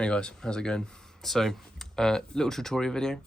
Hey guys, how's it going? So, little tutorial video.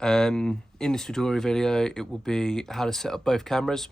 In this tutorial video, it will be how to set up both cameras.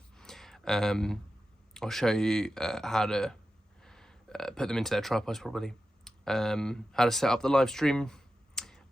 I'll show you how to put them into their tripods properly. How to set up the live stream.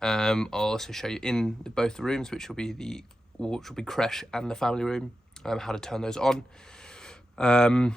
I'll also show you in both the rooms, which will be creche and the family room. How to turn those on. And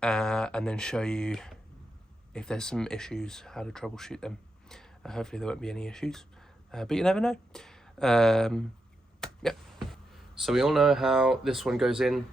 then show you if there's some issues, how to troubleshoot them. Hopefully there won't be any issues, but you never know. Yeah, so we all know how this one goes in.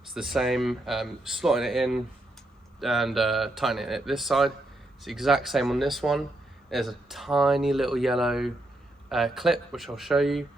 It's the same, slotting it in and tightening it this side. It's the exact same on this one. There's a tiny little yellow clip, which I'll show you.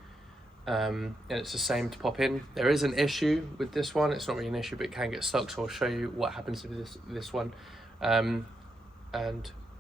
And it's the same to pop in. There is an issue with this one. It's not really an issue, but it can get stuck, so I'll show you what happens to this one. And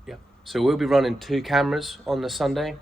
yeah, so we'll be running 2 cameras on the Sunday.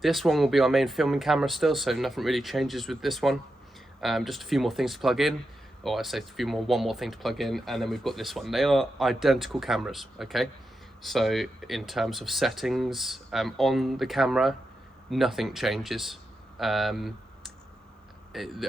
This one will be our main filming camera still, so nothing really changes with this one. Just a few more things to plug in, or I say one more thing to plug in, and then we've got this one. They are identical cameras, okay? So in terms of settings on the camera, nothing changes. The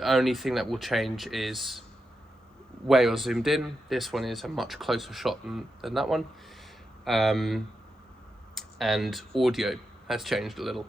only thing that will change is where you're zoomed in. This one is a much closer shot than that one. And audio has changed a little.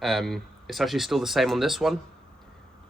It's actually still the same on this one,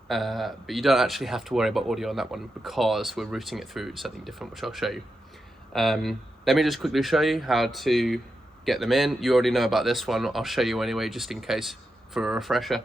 but you don't actually have to worry about audio on that one because we're routing it through something different, which I'll show you. Let me just quickly show you how to get them in. You already know about this one. I'll show you anyway, just in case for a refresher.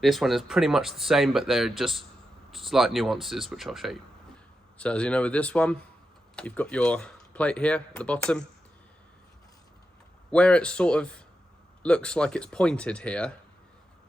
This one is pretty much the same, but they're just slight nuances, which I'll show you. So as you know with this one, you've got your plate here at the bottom. Where it sort of looks like it's pointed here,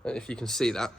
if you can see that,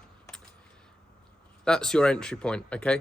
that's your entry point, okay?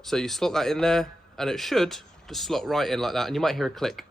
So you slot that in there, and it should just slot right in like that, and you might hear a click,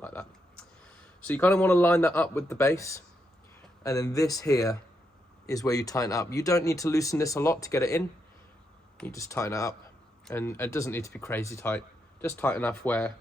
like that. So you kind of want to line that up with the base, and then this here is where you tighten up. You don't need to loosen this a lot to get it in. You just tighten it up, and it doesn't need to be crazy tight. Just tight enough where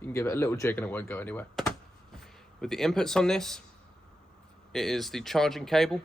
you can give it a little jig and it won't go anywhere. With the inputs on this, it is the charging cable,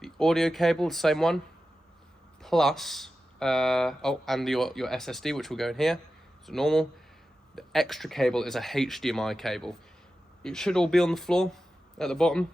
the audio cable, the same one, plus, and your SSD, which will go in here, so normal. The extra cable is a HDMI cable. It should all be on the floor at the bottom.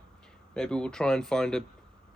Maybe we'll try and find a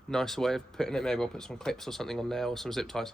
nicer way of putting it. Maybe I'll put some clips or something on there, or some zip ties.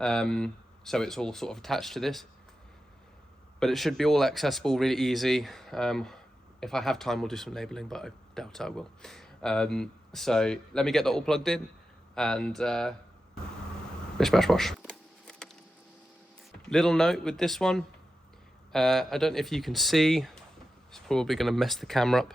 So it's all sort of attached to this. But it should be all accessible, really easy. If I have time, we'll do some labeling, but I doubt I will. So let me get that all plugged in, and bish bash bosh. Little note with this one, I don't know if you can see, it's probably going to mess the camera up.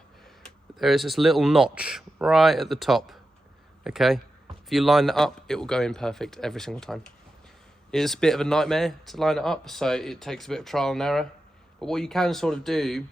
There is this little notch right at the top, okay? If you line that up, it will go in perfect every single time. It is a bit of a nightmare to line it up, so it takes a bit of trial and error. But what you can sort of do,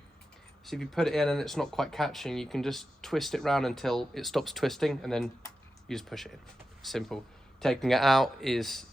so if you put it in and it's not quite catching, you can just twist it round until it stops twisting, and then you just push it in. Simple. Taking it out is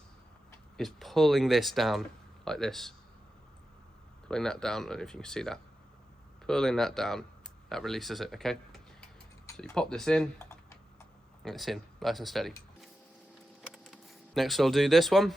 pulling this down like this. Pulling that down, I don't know if you can see that. Pulling that down, that releases it, okay? So you pop this in, and it's in, nice and steady. Next I'll do this one.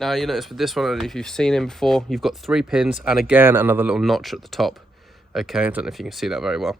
Now you notice with this one, I don't know if you've seen him before, you've got 3 pins, and again, another little notch at the top. Okay, I don't know if you can see that very well.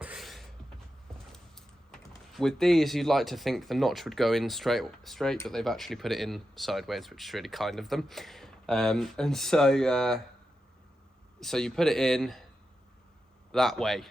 With these, you'd like to think the notch would go in straight, but they've actually put it in sideways, which is really kind of them. And so you put it in that way,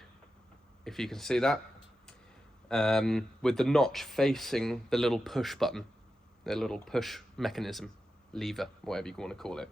if you can see that, with the notch facing the little push button, the little push mechanism, lever, whatever you want to call it.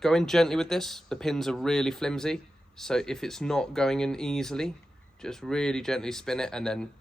Go in gently with this. The pins are really flimsy. So if it's not going in easily, just really gently spin it and then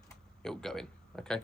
it'll go in, okay?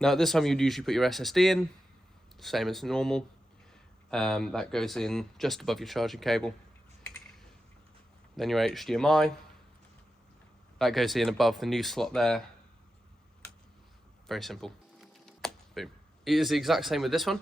Now at this time you'd usually put your SSD in, same as normal. That goes in just above your charging cable. Then your HDMI, that goes in above the new slot there. Very simple, boom. It is the exact same with this one,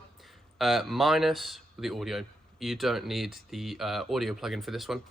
minus the audio. You don't need the audio plugin for this one.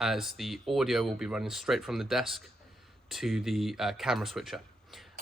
as the audio will be running straight from the desk to the camera switcher.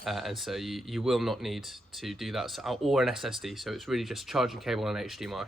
And so you will not need to do that, or an SSD. So it's really just charging cable and HDMI.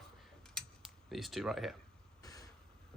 These two right here.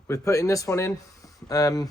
With putting this one in,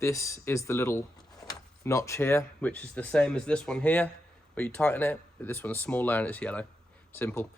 this is the little notch here, which is the same as this one here, where you tighten it, but this one's smaller and it's yellow. Simple.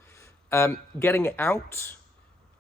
Getting it out,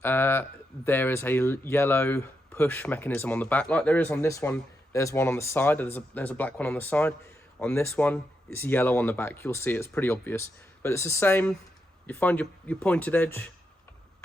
there is a yellow push mechanism on the back, like there is on this one. There's one on the side, there's a black one on the side. On this one, it's yellow on the back. You'll see it's pretty obvious, but it's the same. You find your pointed edge,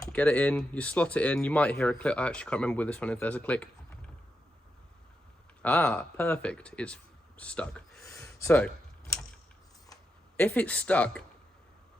you get it in, you slot it in. You might hear a click. I actually can't remember with this one if there's a click. Ah, perfect, it's stuck. So if it's stuck,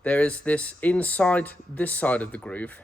there is this inside this side of the groove,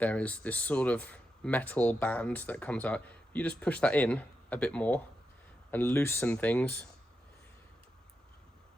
there is this sort of metal band that comes out. You just push that in a bit more and loosen things.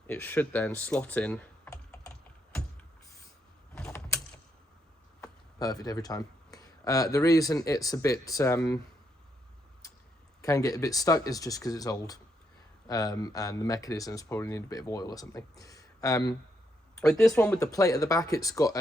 It should then slot in perfect every time. The reason it's a bit can get a bit stuck is just because it's old, and the mechanisms probably need a bit of oil or something. With this one, with the plate at the back, it's got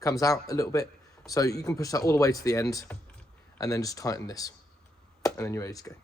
comes out a little bit, so you can push that all the way to the end and then just tighten this, and then you're ready to go.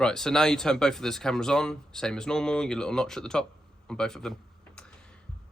Right, so now you turn both of those cameras on, same as normal, your little notch at the top on both of them.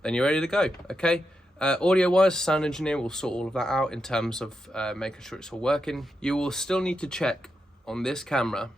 Then you're ready to go, okay? Audio-wise, the sound engineer will sort all of that out in terms of making sure it's all working. You will still need to check on this camera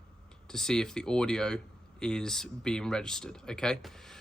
to see if the audio is being registered, okay?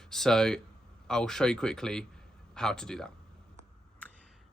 So I'll show you quickly how to do that.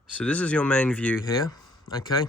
So this is your main view here, okay?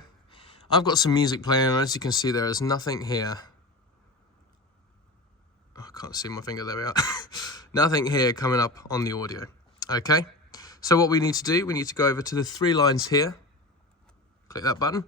I've got some music playing, and as you can see, there is nothing here. Oh, I can't see my finger, there we are. Nothing here coming up on the audio, okay? So what we need to do, we need to go over to the 3 lines here, click that button,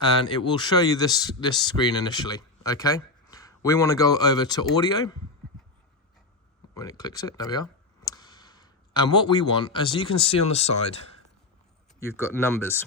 and it will show you this screen initially, okay? We want to go over to audio, when it clicks it, there we are. And what we want, as you can see on the side, you've got numbers,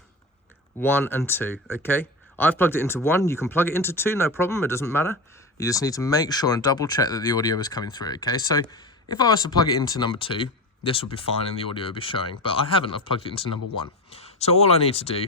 1 and 2, okay? I've plugged it into 1, you can plug it into 2, no problem, it doesn't matter. You just need to make sure and double check that the audio is coming through, okay? So if I was to plug it into number 2, this would be fine and the audio would be showing, but I haven't, I've plugged it into number 1. So all I need to do,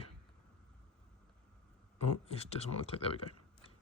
oh, it doesn't want to click, there we go,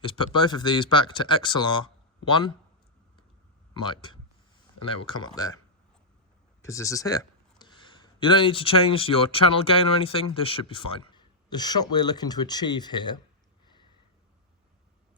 is put both of these back to XLR1 mic, and they will come up there, because this is here. You don't need to change your channel gain or anything, this should be fine. The shot we're looking to achieve here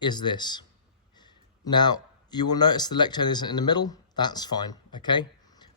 is this. Now, you will notice the lectern isn't in the middle, that's fine, okay?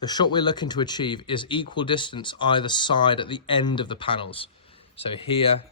The shot we're looking to achieve is equal distance either side at the end of the panels. So here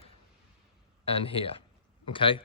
and here, okay?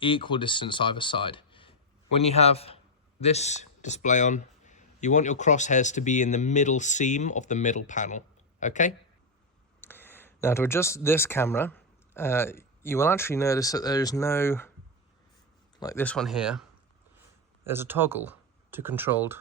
Equal distance either side. When you have this display on, you want your crosshairs to be in the middle seam of the middle panel, okay? Now to adjust this camera, you will actually notice that there's no, like this one here, there's a toggle to control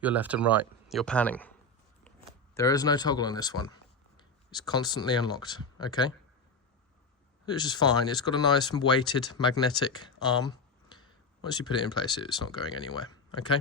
your left and right, your panning. There is no toggle on this one. It's constantly unlocked, okay? Which is fine. It's got a nice weighted magnetic arm. Once you put it in place, it's not going anywhere, okay?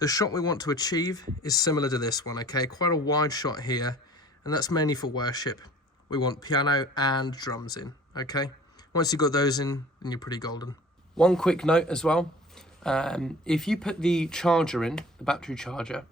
The shot we want to achieve is similar to this one, okay? Quite a wide shot here, and that's mainly for worship. We want piano and drums in, okay? Once you've got those in, then you're pretty golden. One quick note as well. If you put the charger in, the battery charger,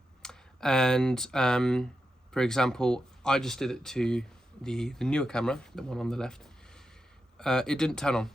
and for example, I just did it to the newer camera, the one on the left, it didn't turn on,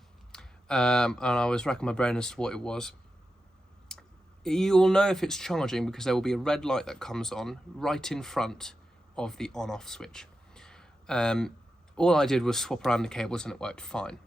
and I was racking my brain as to what it was. You'll know if it's charging because there will be a red light that comes on right in front of the on-off switch. All I did was swap around the cables and it worked fine.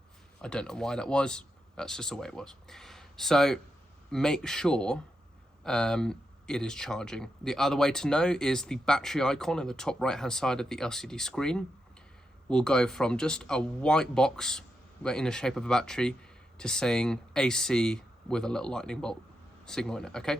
I don't know why that was, that's just the way it was. So make sure it is charging. The other way to know is the battery icon in the top right hand side of the LCD screen will go from just a white box in the shape of a battery to saying AC with a little lightning bolt signal in it, okay?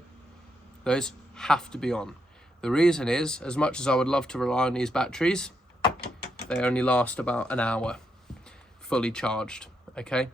Those have to be on. The reason is, as much as I would love to rely on these batteries, they only last about an hour fully charged, okay?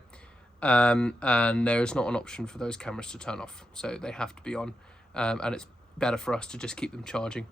And there is not an option for those cameras to turn off, so they have to be on, and it's better for us to just keep them charging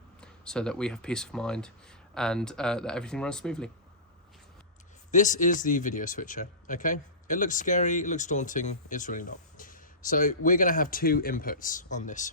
so that we have peace of mind and that everything runs smoothly. This is the video switcher, okay? It looks scary, it looks daunting, it's really not. So we're going to have two inputs on this.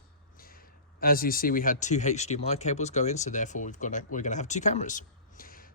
As you see, we had two HDMI cables go in, so therefore we're going to have two cameras.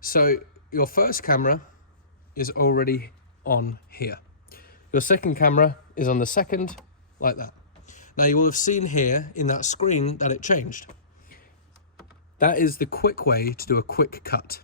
So your first camera is already on here. Your second camera is on the second, like that. Now you will have seen here in that screen that it changed. That is the quick way to do a quick cut,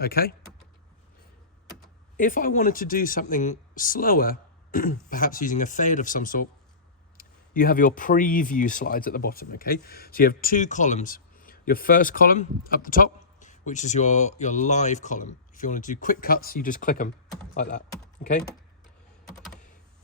okay? If I wanted to do something slower, perhaps using a fade of some sort, you have your preview slides at the bottom, okay? So you have two columns. Your first column up the top, which is your live column. If you want to do quick cuts, you just click them like that, okay?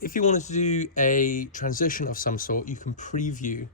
If you wanted to do a transition of some sort, you can preview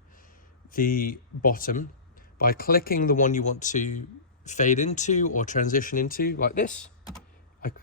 the bottom by clicking the one you want to fade into or transition into, like this.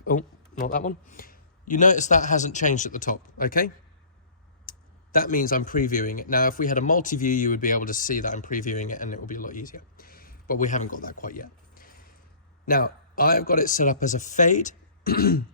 Oh, not that one. You notice that hasn't changed at the top, okay? That means I'm previewing it. Now, if we had a multi-view, you would be able to see that I'm previewing it and it will be a lot easier. But we haven't got that quite yet. Now, I've got it set up as a fade.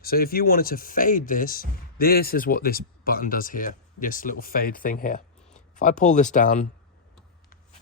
So if you wanted to fade this is what this button does here, this little fade thing here. If I pull this down,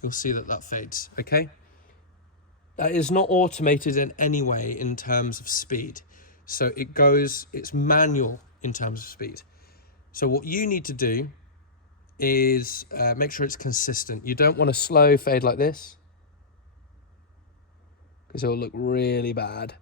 you'll see that fades, okay? That is not automated in any way in terms of speed. So it's manual in terms of speed. So what you need to do is make sure it's consistent. You don't want a slow fade like this, because it will look really bad.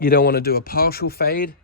You don't want to do a partial fade,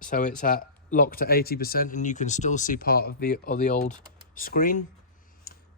so it's locked to 80% and you can still see part of the old screen.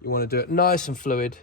You want to do it nice and fluid,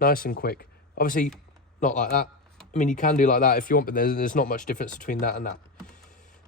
nice and quick. Obviously, not like that. I mean, you can do like that if you want, but there's not much difference between that and that.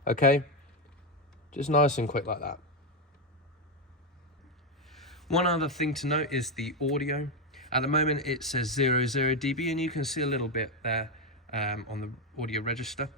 Okay? Just nice and quick like that. One other thing to note is the audio. At the moment, it says 00 dB, and you can see a little bit there on the audio register.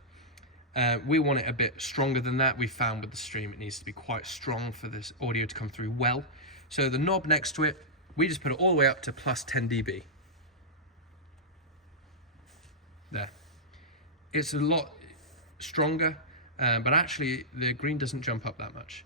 We want it a bit stronger than that. We found with the stream it needs to be quite strong for this audio to come through well. So the knob next to it, we just put it all the way up to plus 10 dB. There. It's a lot stronger, but actually the green doesn't jump up that much.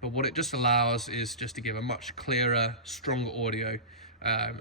But what it just allows is just to give a much clearer, stronger audio,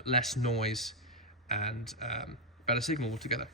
less noise, and better signal altogether.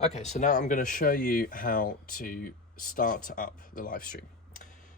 Okay, so now I'm going to show you how to start up the live stream.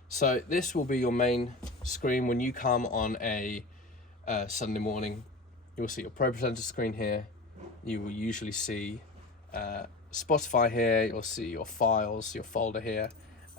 So this will be your main screen. When you come on a Sunday morning, you'll see your ProPresenter screen here. You will usually see Spotify here. You'll see your files, your folder here,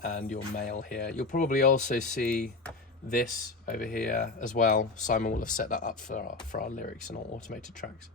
and your mail here. You'll probably also see this over here as well. Simon will have set that up for our lyrics and all automated tracks.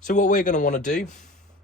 So what we're going to want to do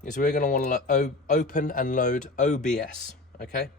is we're going to want to open and load OBS, okay?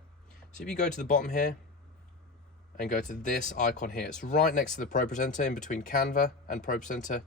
So if you go to the bottom here and go to this icon here, it's right next to the ProPresenter, in between Canva and ProPresenter.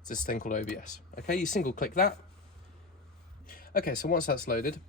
It's this thing called OBS, okay? You single click that. Okay, so once that's loaded,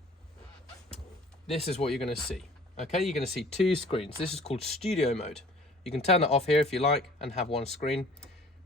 this is what you're going to see, okay? You're going to see two screens. This is called studio mode. You can turn that off here if you like and have one screen.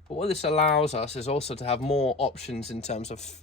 But what this allows us is also to have more options in terms of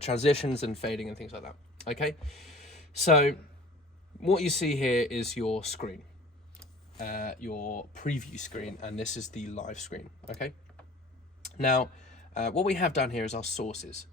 transitions and fading and things like that, okay? So what you see here is your screen, your preview screen, and this is the live screen, okay? Now, what we have down here is our sources.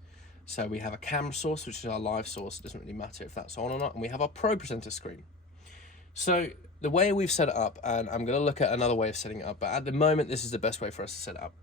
So we have a camera source, which is our live source. It doesn't really matter if that's on or not. And we have our ProPresenter screen. So the way we've set it up, and I'm going to look at another way of setting it up, but at the moment, this is the best way for us to set it up,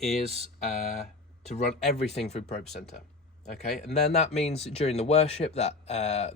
is to run everything through ProPresenter. Okay, and then that means during the worship that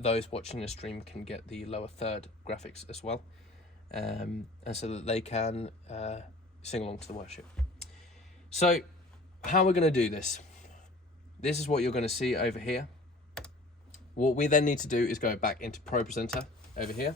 those watching the stream can get the lower third graphics as well, and so that they can sing along to the worship. So how we're going to do this. This is what you're going to see over here. What we then need to do is go back into ProPresenter over here.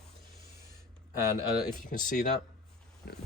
And if you can see that,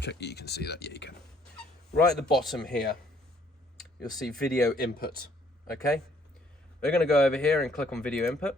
check you can see that, yeah you can. Right at the bottom here, you'll see video input, okay? We're going to go over here and click on video input.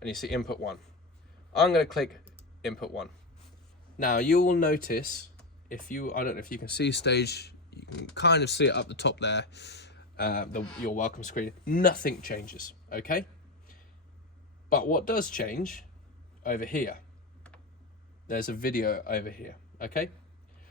And you see input 1. I'm going to click input 1. Now you will notice, I don't know if you can see stage, you can kind of see it up the top there, your welcome screen, nothing changes, okay? But what does change over here, there's a video over here, okay?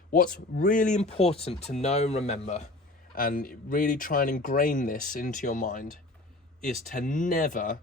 What's really important to know and remember, and really try and ingrain this into your mind, is to never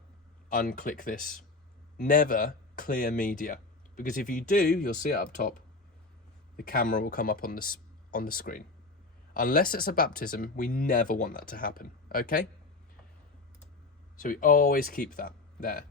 unclick this. Never clear media. Because if you do, you'll see it up top, the camera will come up on the screen. Unless it's a baptism, we never want that to happen, okay? So we always keep that there.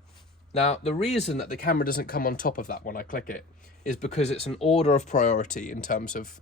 Now, the reason that the camera doesn't come on top of that when I click it is because it's an order of priority in terms of,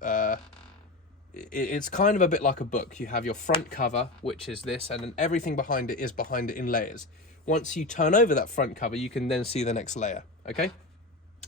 it's kind of a bit like a book. You have your front cover, which is this, and then everything behind it is behind it in layers. Once you turn over that front cover, you can then see the next layer, okay?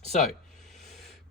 So,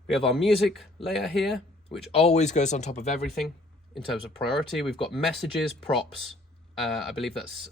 we have our music layer here, which always goes on top of everything in terms of priority. We've got messages, props. I believe that's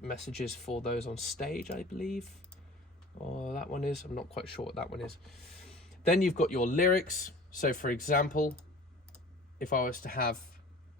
messages for those on stage, I believe. Or that one is. I'm not quite sure what that one is. Then you've got your lyrics. So, for example, if I was to have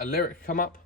a lyric come up,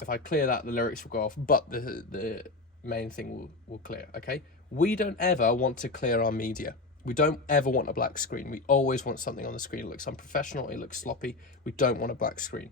if I clear that, the lyrics will go off, but the main thing will clear, okay? We don't ever want to clear our media. We don't ever want a black screen. We always want something on the screen. It looks unprofessional, it looks sloppy. We don't want a black screen,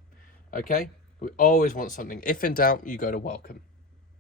okay? We always want something. If in doubt, you go to welcome.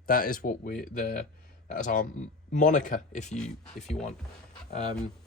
That is what that's our moniker, if you want.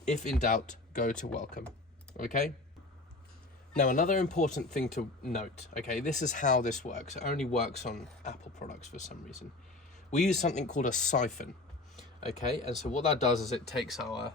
If in doubt, go to welcome, okay? Now, another important thing to note, okay, this is how this works. It only works on Apple products for some reason. We use something called a siphon, okay? And so what that does is it takes our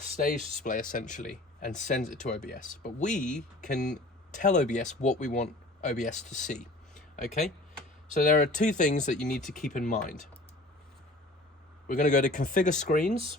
stage display, essentially, and sends it to OBS. But we can tell OBS what we want OBS to see, okay? So there are two things that you need to keep in mind. We're going to go to Configure Screens.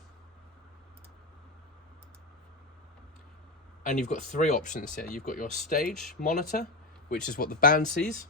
And you've got three options here. You've got your stage monitor, which is what the band sees.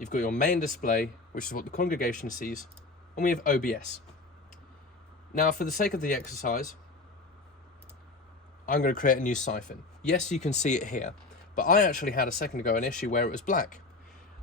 You've got your main display, which is what the congregation sees. And we have OBS. Now, for the sake of the exercise, I'm going to create a new siphon. Yes, you can see it here, but I actually had a second ago an issue where it was black.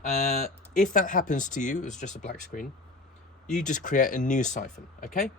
If that happens to you, it's just a black screen, you just create a new siphon, okay?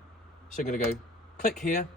So I'm going to go click here.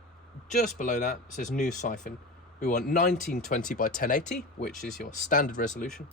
Just below that, it says new siphon. We want 1920 by 1080, which is your standard resolution.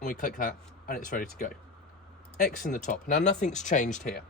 And we click that, and it's ready to go. X in the top. Now, nothing's changed here.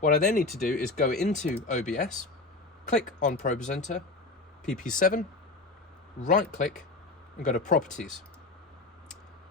What I then need to do is go into OBS, click on ProPresenter, PP7, right-click, and go to Properties.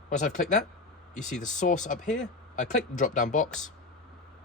Once I've clicked that, you see the source up here. I click the drop-down box,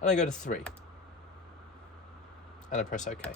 and I go to 3. And I press OK.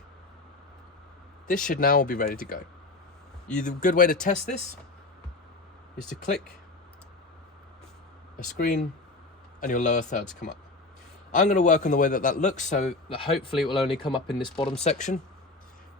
This should now be ready to go. The good way to test this is to click a screen and your lower thirds come up. I'm going to work on the way that looks so that hopefully it will only come up in this bottom section.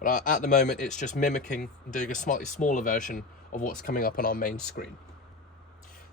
But at the moment it's just mimicking and doing a slightly smaller version of what's coming up on our main screen.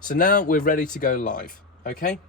So now we're ready to go live, okay?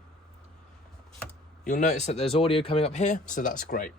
You'll notice that there's audio coming up here, so that's great.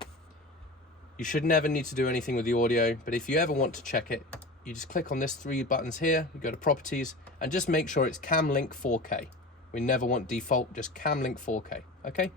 You should never need to do anything with the audio, but if you ever want to check it, you just click on this 3 buttons here, you go to Properties, and just make sure it's CamLink 4K. We never want default, just CamLink 4K, okay?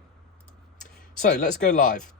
So let's go live.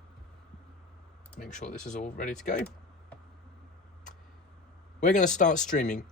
Make sure this is all ready to go. We're going to start streaming.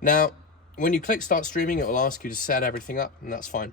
Now, when you click start streaming, it will ask you to set everything up, and that's fine.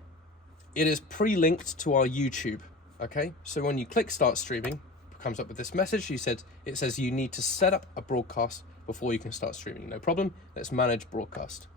It is pre-linked to our YouTube, okay? So when you click start streaming, it comes up with this message. It says you need to set up a broadcast before you can start streaming. No problem. Let's manage broadcast.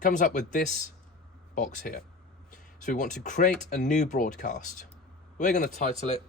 Comes up with this box here. So we want to create a new broadcast. We're going to title it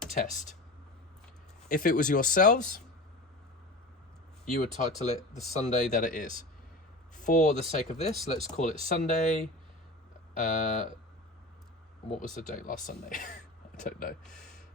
Test. If it was yourselves, you would title it the Sunday that it is. For the sake of this, let's call it Sunday. What was the date last Sunday? I don't know.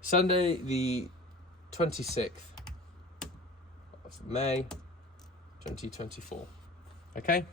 Sunday the 26th of May 2024. Okay?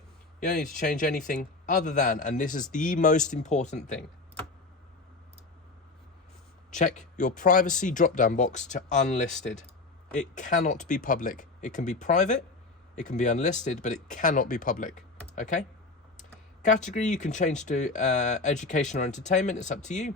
You don't need to change anything other than, and this is the most important thing, check your privacy drop-down box to unlisted. It cannot be public. It can be private, it can be unlisted, but it cannot be public, okay? Category you can change to education or entertainment, it's up to you.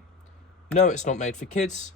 No, it's not made for kids.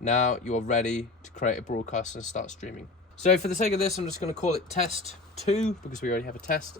Now you're ready to create a broadcast and start streaming. So for the sake of this, I'm just gonna call it test 2 because we already have a test.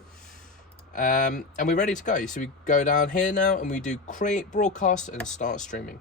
And we're ready to go. So we go down here now and we do create broadcast and start streaming.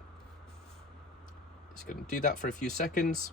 Just gonna do that for a few seconds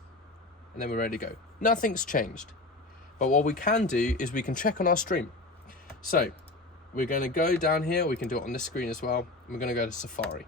and then we're ready to go. Nothing's changed. But what we can do is we can check on our stream. So we're gonna go down here, we can do it on this screen as well. And we're gonna go to Safari.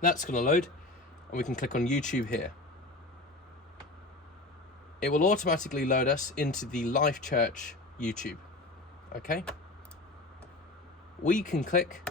That's gonna load and we can click on YouTube here. It will automatically load us into the Life Church YouTube, okay? We can click,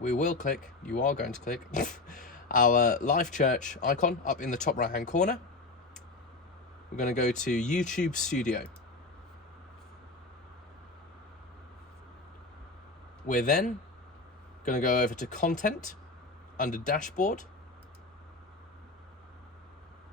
we will click, you are going to click, our Life Church icon up in the top right hand corner. We're going to go to YouTube Studio. We're then going to go over to Content under Dashboard.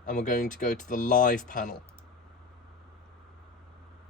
And we're going to go to the Live panel.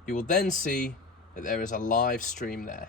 You will then see that there is a live stream there.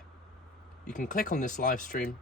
You can click on this live stream,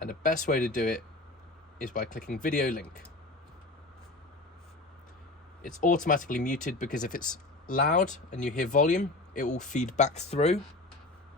and the best way to do it is by clicking video link. It's automatically muted because if it's loud and you hear volume, it will feed back through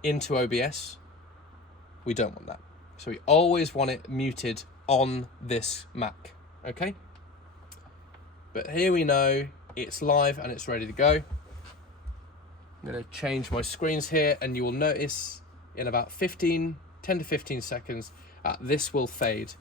into OBS. We don't want that. So we always want it muted on this Mac, okay? But here we know it's live and it's ready to go. I'm going to change my screens here and you will notice in about 10 to 15 seconds, this will fade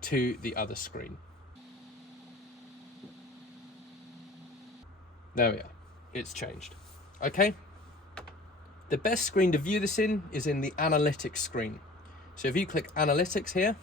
to the other screen. There we are, it's changed. Okay, the best screen to view this in is in the analytics screen. So if you click analytics here,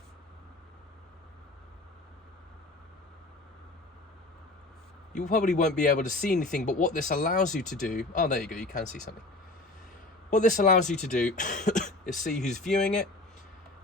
you probably won't be able to see anything, but what this allows you to do, oh, there you go, you can see something. What this allows you to do is see who's viewing it,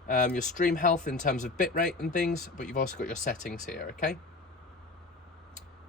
your stream health in terms of bitrate and things, but you've also got your settings here, okay?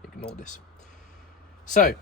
Ignore this. So,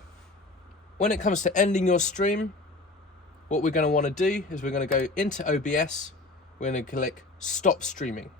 when it comes to ending your stream, what we're going to want to do is we're going to go into OBS, we're going to click Stop Streaming.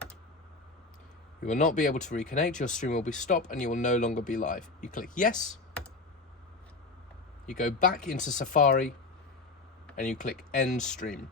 You will not be able to reconnect, your stream will be stopped and you will no longer be live. You click yes, you go back into Safari and you click End Stream.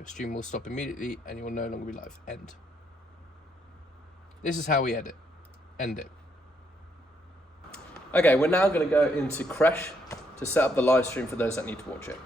Your stream will stop immediately and you will no longer be live. End. This is how we end it. Okay, we're now going to go into Crash to set up the live stream for those that need to watch it.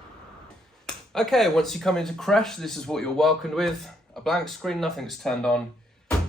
Okay, once you come into Crash, this is what you're welcomed with. A blank screen, nothing's turned on,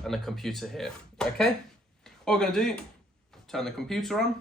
and a computer here. Okay, what we're going to do, turn the computer on,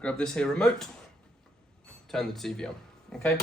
grab this here remote, turn the TV on. Okay,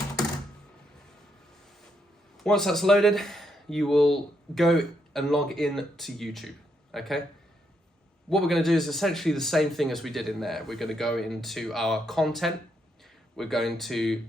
once that's loaded, you will go and log in to YouTube. Okay, what we're going to do is essentially the same thing as we did in there. We're going to go into our content, we're going to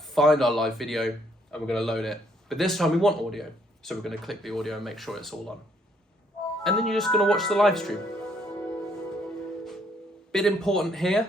find our live video, and we're going to load it, but this time we want audio. So we're going to click the audio and make sure it's all on. And then you're just going to watch the live stream. Bit important here.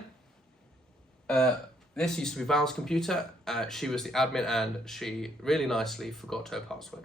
This used to be Val's computer. She was the admin and she really nicely forgot her password.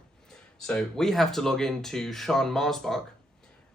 So we have to log into Sean Marsbach.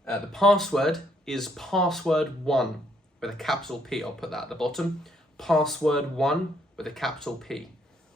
The password is password1 with a capital P. I'll put that at the bottom. Password1 with a capital P.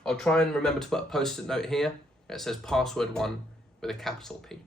I'll try and remember to put a post-it note here. It says password1 with a capital P.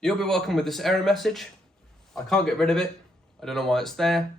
You'll be welcome with this error message. I can't get rid of it. I don't know why it's there.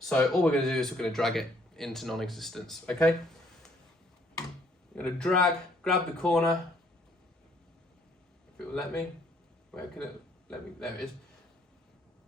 So all we're going to do is we're going to drag it into non-existence, okay? I'm going to grab the corner. If it will let me. Where can it let me? There it is.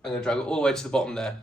I'm going to drag it all the way to the bottom there.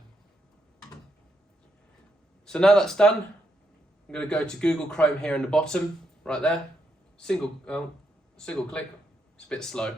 So now that's done, I'm going to go to Google Chrome here in the bottom, right there. Single click. It's a bit slow.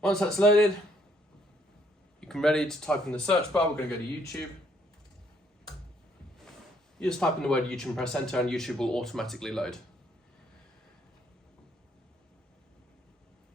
Once that's loaded, I'm ready to type in the search bar. We're going to go to YouTube. You just type in the word YouTube and press enter and YouTube will automatically load.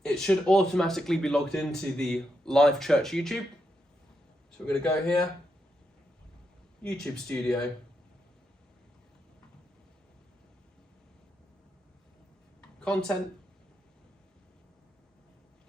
It should automatically be logged into the Live Church YouTube. So we're going to go here, YouTube Studio. Content,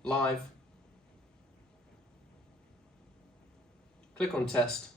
live, click on test,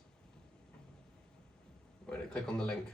we're going to click on the link.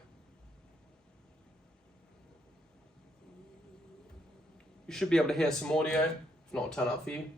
You should be able to hear some audio, if not, I'll turn up for you.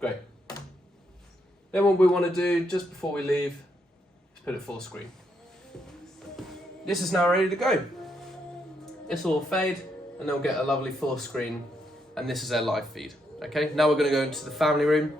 Great. Then what we want to do just before we leave is put it full screen. This is now ready to go. This will fade and they'll get a lovely full screen, and this is their live feed. Okay, now we're going to go into the family room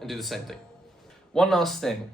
and do the same thing. One last thing.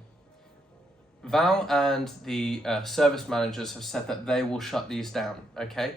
Val and the service managers have said that they will shut these down, okay?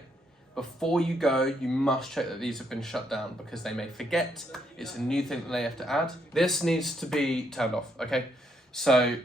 Before you go, you must check that these have been shut down because they may forget. It's a new thing that they have to add. This needs to be turned off, okay? So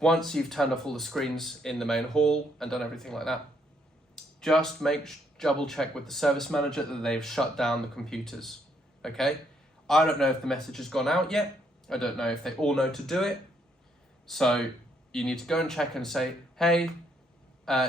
once you've turned off all the screens in the main hall and done everything like that, just double check with the service manager that they've shut down the computers, okay? I don't know if the message has gone out yet. I don't know if they all know to do it. So you need to go and check and say, hey,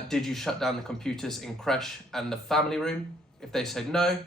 did you shut down the computers in creche and the family room? If they say no,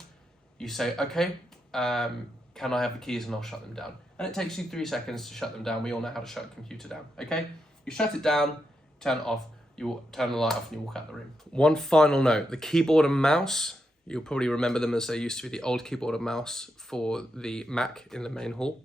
you say, okay, can I have the keys and I'll shut them down. And it takes you 3 seconds to shut them down. We all know how to shut a computer down, okay? You shut it down, turn it off, you turn the light off and you walk out the room. One final note, the keyboard and mouse, you'll probably remember them as they used to be the old keyboard and mouse for the Mac in the main hall.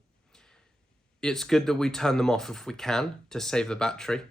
It's good that we turn them off if we can to save the battery.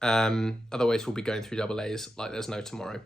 Otherwise we'll be going through AA's like there's no tomorrow.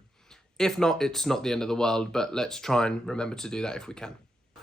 If not, it's not the end of the world, but let's try and remember to do that if we can.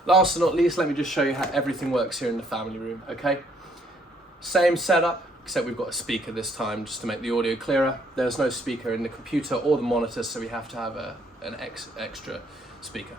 Last but not least, let me just show you how everything works here in the family room, okay? Same setup, except we've got a speaker this time just to make the audio clearer. There's no speaker in the computer or the monitor, so we have to have an extra speaker.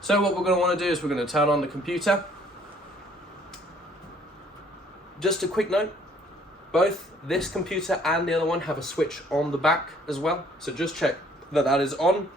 So what we're going to want to do is we're going to turn on the computer. Just a quick note, both this computer and the other one have a switch on the back as well. So just check that that is on.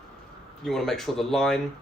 You want to make sure the line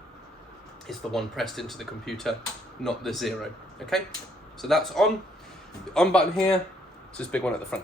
is the one pressed into the computer, not the 0, okay? So that's on. The on button here is this big one at the front.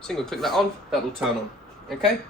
Single click that on, that'll turn on, okay?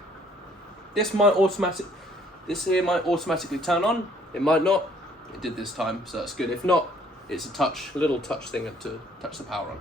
This here might automatically turn on, it might not. It did this time, so that's good. If not, it's a little touch thing to touch the power on.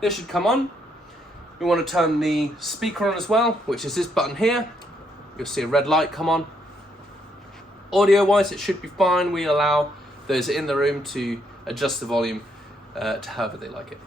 This should come on. We want to turn the speaker on as well, which is this button here. You'll see a red light come on. Audio wise, it should be fine. We allow those in the room to adjust the volume to however they like it.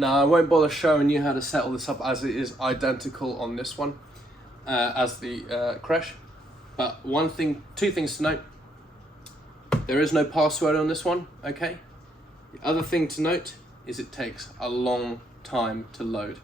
Now I won't bother showing you how to set all this up as it is identical on this one as the creche. But two things to note. There is no password on this one, okay? The other thing to note is it takes a long time to load.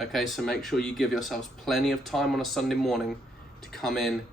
Okay, so make sure you give yourselves plenty of time on a Sunday morning to come in,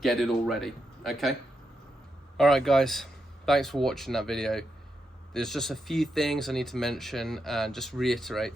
get it all ready, okay? All right, guys, thanks for watching that video. There's just a few things I need to mention and just reiterate.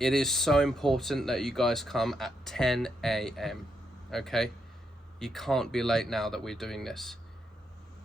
It is so important that you guys come at 10 a.m., okay? You can't be late now that we're doing this.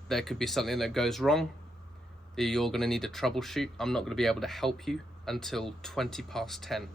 There could be something that goes wrong. You're gonna need to troubleshoot. I'm not gonna be able to help you until 20 past 10.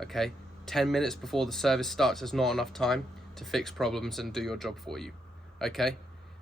Okay, 10 minutes before the service starts is not enough time to fix problems and do your job for you. Okay,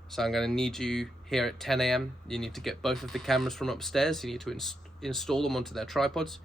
so I'm going to need you here at 10 a.m. You need to get both of the cameras from upstairs. You need to install them onto their tripods.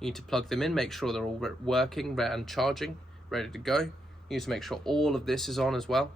You need to plug them in, make sure they're all working and charging, ready to go. You need to make sure all of this is on as well.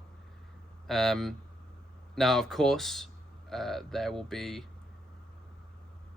Now, of course, there will be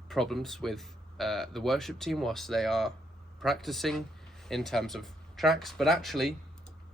problems with the worship team whilst they are practicing in terms of tracks, but actually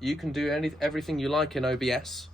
you can do everything you like in OBS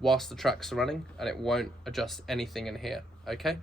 whilst the tracks are running and it won't adjust anything in here, okay?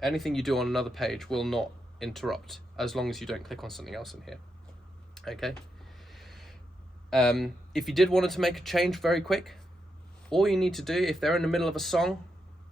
Anything you do on another page will not interrupt as long as you don't click on something else in here, okay? If you did want to make a change very quick, all you need to do, if they're in the middle of a song,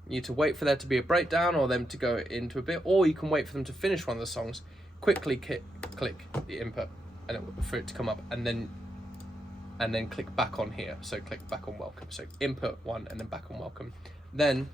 you need to wait for there to be a breakdown or them to go into a bit, or you can wait for them to finish one of the songs, quickly click the input and for it to come up, and then click back on here. So click back on welcome. So input one and then back on welcome. Then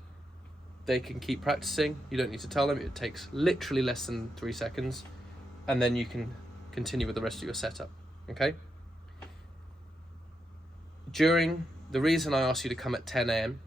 they can keep practicing. You don't need to tell them. It takes literally less than 3 seconds, and then you can continue with the rest of your setup. Okay? The reason I asked you to come at 10 a.m.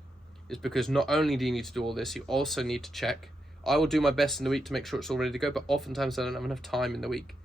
is because not only do you need to do all this, you also need to check. I will do my best in the week to make sure it's all ready to go, but oftentimes I don't have enough time in the week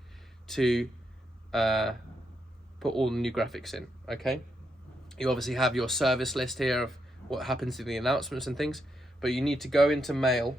to put all the new graphics in, okay? You obviously have your service list here of what happens in the announcements and things, but you need to go into mail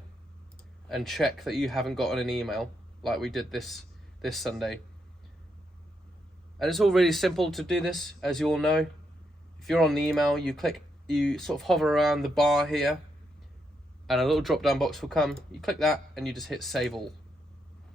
and check that you haven't gotten an email like we did this Sunday. And it's all really simple to do this, as you all know. If you're on the email, you sort of hover around the bar here, and a little drop down box will come. You click that and you just hit save all.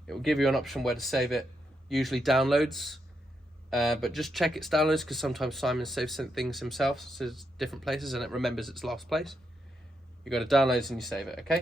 It will give you an option where to save it, usually downloads, but just check its downloads, because sometimes Simon saves things himself to different places and it remembers its last place. You go to downloads and you save it, okay?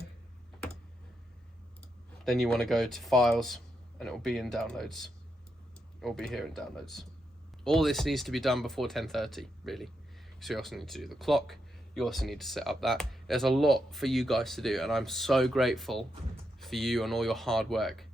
Then you want to go to files and it will be in downloads. It will be here in downloads. All this needs to be done before 10:30, really. So you also need to do the clock. You also need to set up that. There's a lot for you guys to do, and I'm so grateful for you and all your hard work.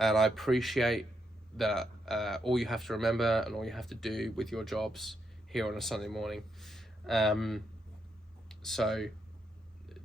And I appreciate that all you have to remember and all you have to do with your jobs here on a Sunday morning. So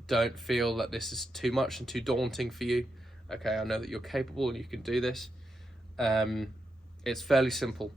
don't feel that this is too much and too daunting for you. Okay, I know that you're capable and you can do this. It's fairly simple.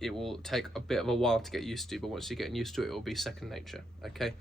It will take a bit of a while to get used to, but once you're getting used to it, it will be second nature, okay?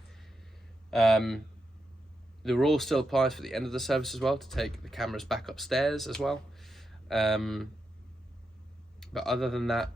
The rule still applies for the end of the service as well, to take the cameras back upstairs as well. But other than that,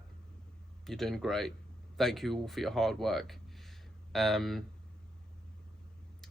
you're doing great. Thank you all for your hard work.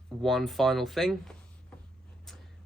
One final thing.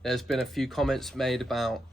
There's been a few comments made about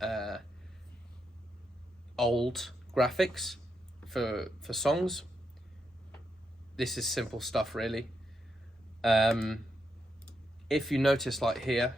old graphics for songs. This is simple stuff, really. If you notice, like here,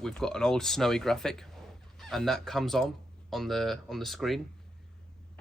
we've got an old snowy graphic, and that comes on the screen.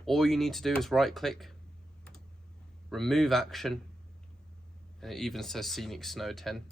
All you need to do is right click, remove action, and it even says Scenic Snow 10,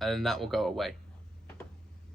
and then that will go away.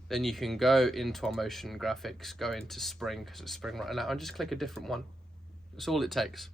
Then you can go into our motion graphics, go into spring, because it's spring right now, and just click a different one. That's all it takes.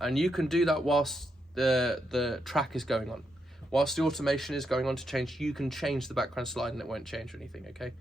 And you can do that whilst the track is going on. Whilst the automation is going on to change, you can change the background slide and it won't change or anything, okay?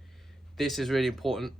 This is really important,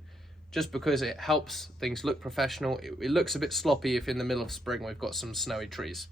just because it helps things look professional. It looks a bit sloppy if in the middle of spring we've got some snowy trees.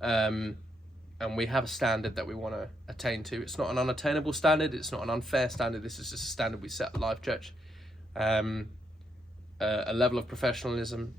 And we have a standard that we want to attain to. It's not an unattainable standard, it's not an unfair standard, this is just a standard we set at Live Church. A level of professionalism.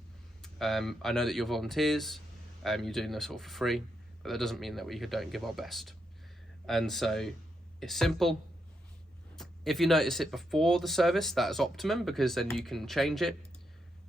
I know that you're volunteers, you're doing this all for free, but that doesn't mean that we don't give our best. And so it's simple. If you notice it before the service, that is optimum, because then you can change it.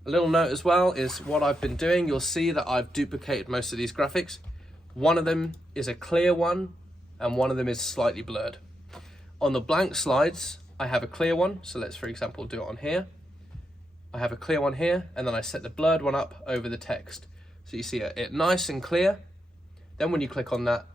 A little note as well is what I've been doing. You'll see that I've duplicated most of these graphics. One of them is a clear one and one of them is slightly blurred. On the blank slides, I have a clear one. So let's, for example, do it on here. I have a clear one here, and then I set the blurred one up over the text. So you see it nice and clear. Then when you click on that,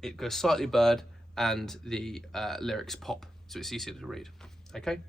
it goes slightly blurred and the lyrics pop, so it's easier to read, okay?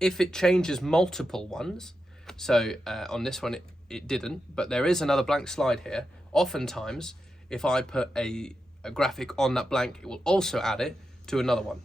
If it changes multiple ones, so on this one it didn't, but there is another blank slide here. Oftentimes, if I put a graphic on that blank, it will also add it to another one.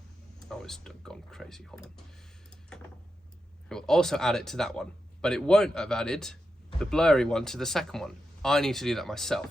Oh, it's gone crazy, hold on. It will also add it to that one, but it won't have added the blurry one to the second one. I need to do that myself.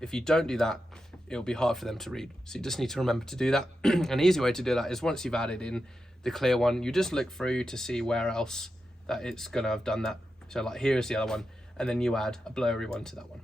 If you don't do that, it'll be hard for them to read. So you just need to remember to do that. An easy way to do that is once you've added in the clear one, you just look through to see where else that it's gonna have done that. So like here is the other one, and then you add a blurry one to that one.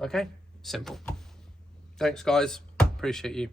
Okay, simple. Thanks guys, appreciate you,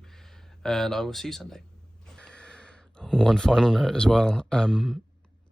and I will see you Sunday. One final note as well.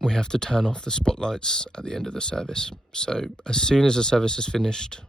we have to turn off the spotlights at the end of the service. So as soon as the service is finished,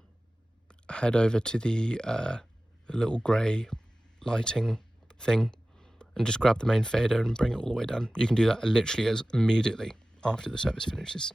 head over to the little grey lighting thing and just grab the main fader and bring it all the way down. You can do that literally as immediately after the service finishes.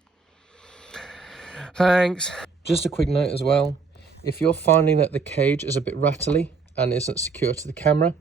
Thanks. Just a quick note as well. If you're finding that the cage is a bit rattly and isn't secure to the camera,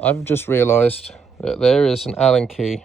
I've just realised that there is an Allen key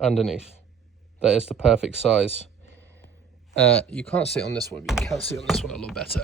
underneath. That is the perfect size. You can't see it on this one, but you can see it on this one a little better.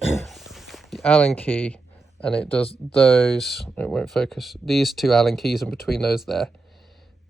The Allen key, and it does those, it won't focus, these two Allen keys in between those there.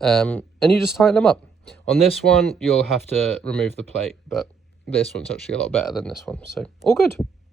And you just tighten them up. On this one, you'll have to remove the plate, but this one's actually a lot better than this one, so all good.